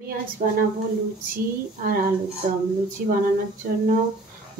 আমি আজ বানাবো লুচি আর আলুর দম। লুচি বানানোর জন্য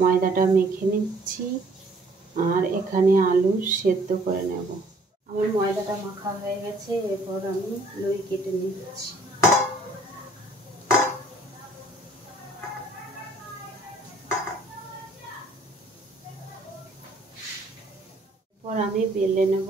ময়দাটা মেখে নিচ্ছি আর এখানে আলু সেদ্ধ করে নেব। আমার ময়দাটা মাখা হয়ে গেছে, এরপর আমি লুই কেটে নিচ্ছি। এরপর আমি বেলে নেব।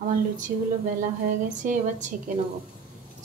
আমার লুচিগুলো বেলা হয়ে গেছে, এবার ছেঁকে নেব।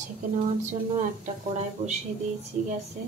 ছেঁকে নেওয়ার জন্য একটা কড়াই বসিয়ে দিয়েছি গ্যাসে,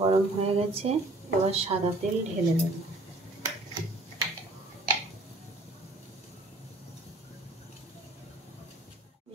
গরম হয়ে গেছে। এবার সাদা তেল ঢেলে দেব।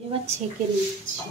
এবার ছেঁকে নিচ্ছি।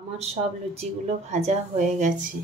আমার সব লুচিগুলো ভাজা হয়ে গেছে।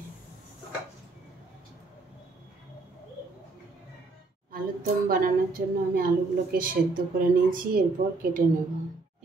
আলুর দম বানানোর জন্য আমি আলুগুলোকে সেদ্ধ করে নিয়েছি, এরপর কেটে নেব।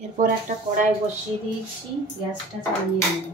এরপর একটা কড়াই বসিয়ে দিয়েছি, গ্যাসটা চালিয়ে নেব।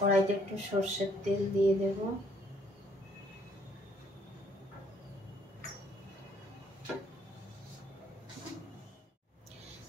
কড়াইতে একটু সর্ষের তেল দিয়ে দেব।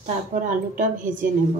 তারপর আলুটা ভেজে নেব।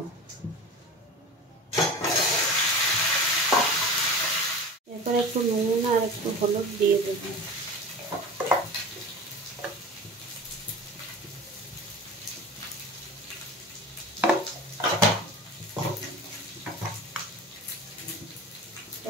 এরপর একটু নুন আর একটু হলুদ দিয়ে দেব।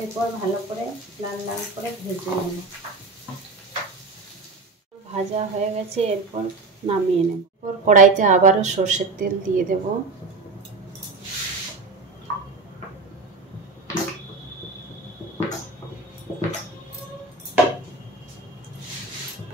এরপর ভালো করে লাল লাল করে ভেজে নেব। ভাজা হয়ে গেছে, এরপর নামিয়ে নেব। এরপর কড়াইতে আবারও সর্ষের তেল দিয়ে দেব।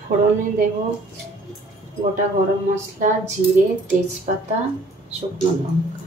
ফোড়নে দেব গোটা গরম মশলা, জিরে, তেজপাতা, শুকনো লঙ্কা।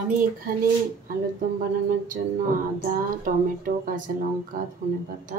আমি এখানে আলুর দম বানানোর জন্য আদা, টমেটো, কাঁচা লঙ্কা, ধনেপাতা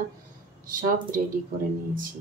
সব রেডি করে নিয়েছি।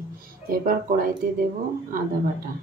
এবার কড়াইতে দেব আদা বাটা।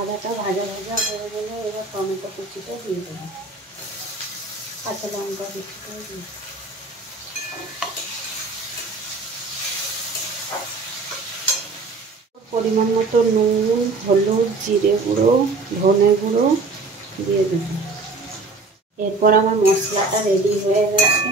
আদাটা ভাজা ভাজা হয়ে গেলে এবার টমেটো কুচিটা দিয়ে দেবো, কাঁচা লঙ্কা কুচিটা দিয়ে। পরিমাণ মতো নুন, হলুদ, জিরে গুঁড়ো, ধনে গুঁড়ো দিয়ে দেব। এরপর আমার মশলাটা রেডি হয়ে গেছে,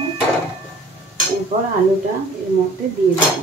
এরপর আলুটা এর মধ্যে দিয়ে দেব।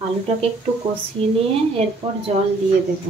আলুটাকে একটু কষিয়ে নিয়ে এরপর জল দিয়ে দেব।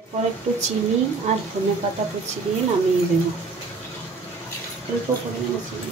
এরপর একটু চিনি আর ধনেপাতা কুচি দিয়ে নামিয়ে দেব। অল্প পরিমাণে চিনি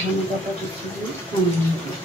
ধনেপাতা কুচি দিয়ে নামিয়ে দেব।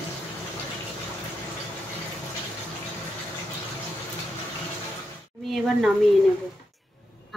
আমি এবার নামিয়ে নেব।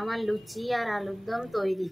আমার লুচি আর আলুর দম তৈরি।